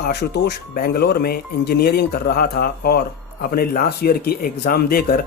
आशुतोष बेंगलोर में इंजीनियरिंग कर रहा था और अपने लास्ट ईयर की एग्ज़ाम देकर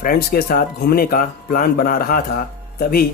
फ्रेंड्स के साथ घूमने का प्लान बना रहा था। तभी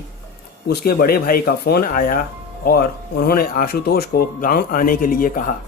उसके बड़े भाई का फ़ोन आया और उन्होंने आशुतोष को गांव आने के लिए कहा।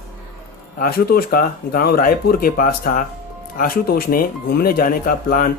आशुतोष का गांव रायपुर के पास था। आशुतोष ने घूमने जाने का प्लान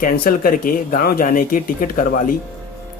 कैंसिल करके गांव जाने की टिकट करवा ली।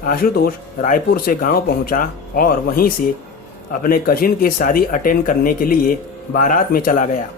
आशुतोष रायपुर से गांव पहुंचा और वहीं से अपने कजिन की शादी अटेंड करने के लिए बारात में चला गया।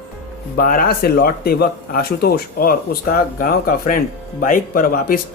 बारात से लौटते वक्त आशुतोष और उसका गांव का फ्रेंड बाइक पर वापस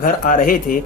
घर आ रहे थे।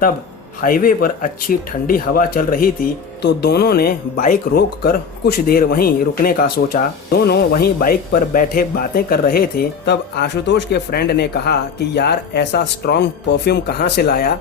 तब हाईवे पर अच्छी ठंडी हवा चल रही थी, तो दोनों ने बाइक रोककर कुछ देर वहीं रुकने का सोचा। दोनों वहीं बाइक पर बैठे बातें कर रहे थे। तब आशुतोष के फ्रेंड ने कहा कि यार ऐसा स्ट्रॉन्ग परफ्यूम कहाँ से लाया,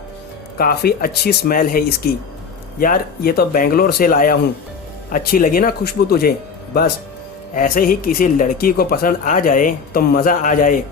काफ़ी अच्छी स्मेल है इसकी। यार ये तो बेंगलोर से लाया हूँ, अच्छी लगी ना खुशबू तुझे? बस ऐसे ही किसी लड़की को पसंद आ जाए तो मज़ा आ जाए,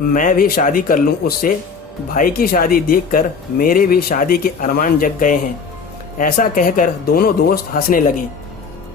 मैं भी शादी कर लूँ उससे। भाई की शादी देखकर मेरे भी शादी के अरमान जग गए हैं। ऐसा कहकर दोनों दोस्त हंसने लगे।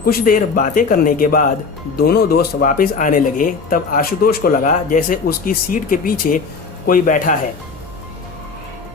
कुछ देर बातें करने के बाद दोनों दोस्त वापस आने लगे। तब आशुतोष को लगा जैसे उसकी सीट के पीछे कोई बैठा है।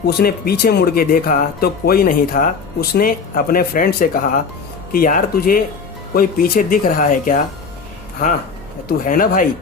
उसने पीछे मुड़ के देखा तो कोई नहीं था। उसने अपने फ्रेंड से कहा कि यार तुझे कोई पीछे दिख रहा है क्या? हाँ तू है ना भाई,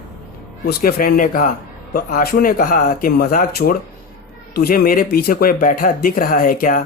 उसके फ्रेंड ने कहा। तो आशु ने कहा कि मजाक छोड़, तुझे मेरे पीछे कोई बैठा दिख रहा है क्या?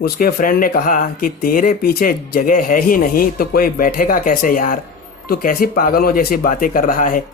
उसके फ्रेंड ने कहा कि तेरे पीछे जगह है ही नहीं तो कोई बैठेगा कैसे यार, तू कैसी पागलों जैसी बातें कर रहा है।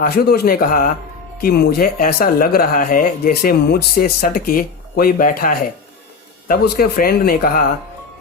आशुतोष ने कहा कि मुझे ऐसा लग रहा है जैसे मुझसे सट के कोई बैठा है। तब उसके फ्रेंड ने कहा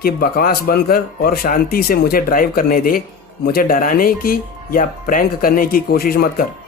कि बकवास बंद कर और शांति से मुझे ड्राइव करने दे, मुझे डराने की या प्रैंक करने की कोशिश मत कर।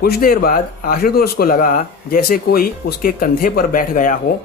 कुछ देर बाद आशुतोष को लगा जैसे कोई उसके कंधे पर बैठ गया हो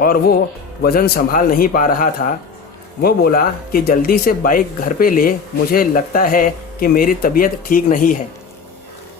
और वो वज़न संभाल नहीं पा रहा था। वो बोला कि जल्दी से बाइक घर पे ले, मुझे लगता है कि मेरी तबीयत ठीक नहीं है।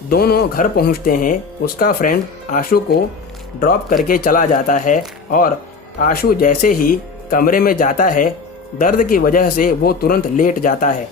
दोनों घर पहुंचते हैं। उसका फ्रेंड आशु को ड्रॉप करके चला जाता है और आशु जैसे ही कमरे में जाता है, दर्द की वजह से वो तुरंत लेट जाता है।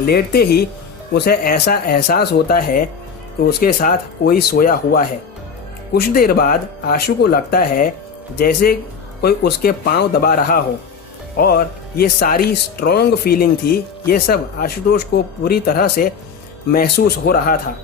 लेटते ही उसे ऐसा एहसास होता है कि उसके साथ कोई सोया हुआ है। कुछ देर बाद आशु को लगता है जैसे कोई उसके पांव दबा रहा हो और ये सारी स्ट्रॉन्ग फीलिंग थी। ये सब आशुतोष को पूरी तरह से महसूस हो रहा था।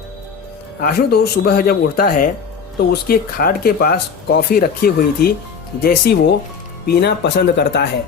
आशुतोष सुबह जब उठता है तो उसकी खाट के पास कॉफ़ी रखी हुई थी, जैसी वो पीना पसंद करता है।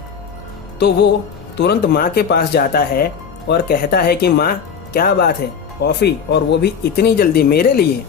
तो वो तुरंत माँ के पास जाता है और कहता है कि माँ क्या बात है, कॉफ़ी और वो भी इतनी जल्दी मेरे लिए?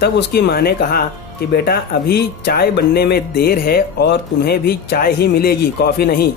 तब उसकी माँ ने कहा कि बेटा अभी चाय बनने में देर है और तुम्हें भी चाय ही मिलेगी, कॉफ़ी नहीं।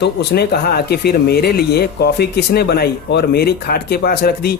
तो उसने कहा कि फिर मेरे लिए कॉफ़ी किसने बनाई और मेरी खाट के पास रख दी?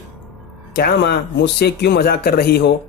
क्या माँ मुझसे क्यों मजाक कर रही हो?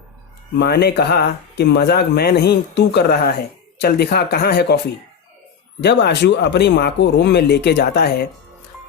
माँ ने कहा कि मजाक मैं नहीं तू कर रहा है, चल दिखा कहाँ है कॉफ़ी। जब आशु अपनी माँ को रूम में लेके जाता है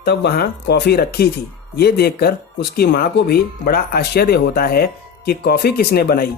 तब वहाँ कॉफ़ी रखी थी। ये देखकर उसकी माँ को भी बड़ा आश्चर्य होता है कि कॉफ़ी किसने बनाई।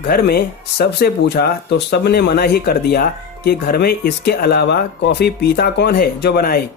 घर में सबसे पूछा तो सब ने मना ही कर दिया कि घर में इसके अलावा कॉफ़ी पीता कौन है जो बनाए।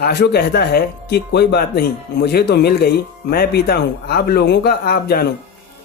आशु कहता है कि कोई बात नहीं, मुझे तो मिल गई, मैं पीता हूँ, आप लोगों का आप जानो।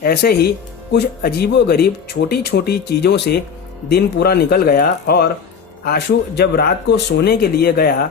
ऐसे ही कुछ अजीबोगरीब छोटी छोटी चीज़ों से दिन पूरा निकल गया और आशु जब रात को सोने के लिए गया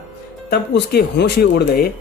तब उसके होश ही उड़ गए।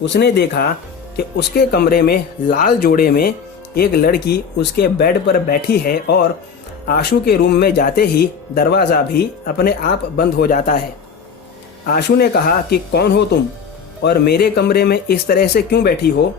उसने देखा कि उसके कमरे में लाल जोड़े में एक लड़की उसके बेड पर बैठी है और आशु के रूम में जाते ही दरवाज़ा भी अपने आप बंद हो जाता है। आशु ने कहा कि कौन हो तुम और मेरे कमरे में इस तरह से क्यों बैठी हो?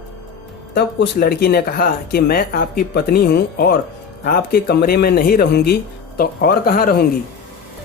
तब उस लड़की ने कहा कि मैं आपकी पत्नी हूँ और आपके कमरे में नहीं रहूँगी तो और कहाँ रहूँगी?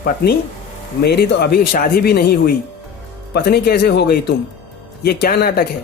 पत्नी? मेरी तो अभी शादी भी नहीं हुई, पत्नी कैसे हो गई तुम? ये क्या नाटक है?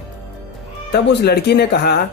तब उस लड़की ने कहा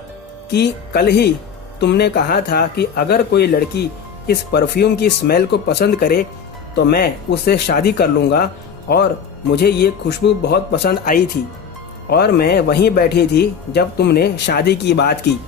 कि कल ही तुमने कहा था कि अगर कोई लड़की इस परफ्यूम की स्मेल को पसंद करे तो मैं उससे शादी कर लूँगा और मुझे ये खुशबू बहुत पसंद आई थी और मैं वहीं बैठी थी जब तुमने शादी की बात की।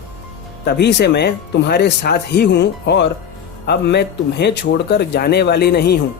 तभी से मैं तुम्हारे साथ ही हूँ और अब मैं तुम्हें छोड़कर जाने वाली नहीं हूँ।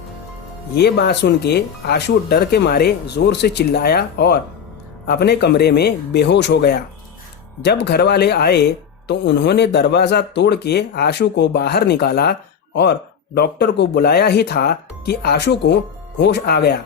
ये बात सुन के आशु डर के मारे जोर से चिल्लाया और अपने कमरे में बेहोश हो गया। जब घर वाले आए तो उन्होंने दरवाज़ा तोड़ के आशु को बाहर निकाला और डॉक्टर को बुलाया ही था कि आशु को होश आ गया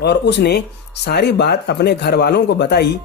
और उसने सारी बात अपने घर वालों को बताई।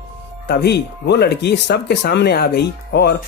तभी वो लड़की सबके सामने आ गई और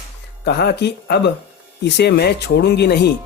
कहा कि अब इसे मैं छोड़ूंगी नहीं,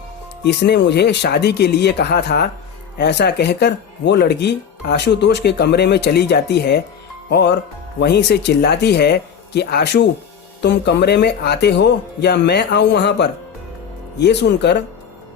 इसने मुझे शादी के लिए कहा था। ऐसा कहकर वो लड़की आशुतोष के कमरे में चली जाती है और वहीं से चिल्लाती है कि आशु, तुम कमरे में आते हो या मैं आऊं वहां पर। ये सुनकर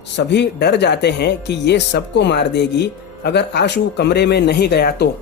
सभी डर जाते हैं कि ये सबको मार देगी अगर आशु कमरे में नहीं गया तो।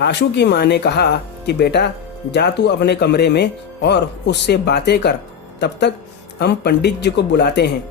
आशु की माँ ने कहा कि बेटा जा तू अपने कमरे में और उससे बातें कर, तब तक हम पंडित जी को बुलाते हैं,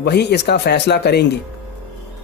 वही इसका फैसला करेंगे।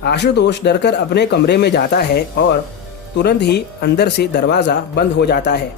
आशुतोष डरकर अपने कमरे में जाता है और तुरंत ही अंदर से दरवाज़ा बंद हो जाता है।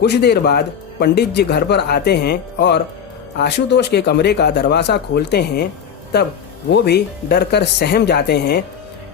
कुछ देर बाद पंडित जी घर पर आते हैं और आशुतोष के कमरे का दरवाज़ा खोलते हैं। तब वो भी डरकर सहम जाते हैं।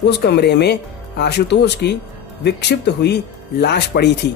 उस कमरे में आशुतोष की विक्षिप्त हुई लाश पड़ी थी।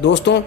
दोस्तों,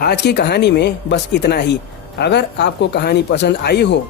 आज की कहानी में बस इतना ही। अगर आपको कहानी पसंद आई हो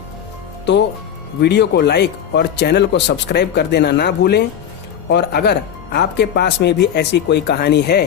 तो वीडियो को लाइक और चैनल को सब्सक्राइब कर देना ना भूलें। और अगर आपके पास में भी ऐसी कोई कहानी है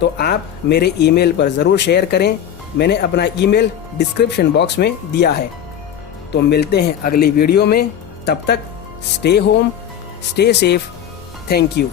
तो आप मेरे ईमेल पर ज़रूर शेयर करें। मैंने अपना ईमेल डिस्क्रिप्शन बॉक्स में दिया है। तो मिलते हैं अगली वीडियो में। तब तक stay home, stay safe. Thank you.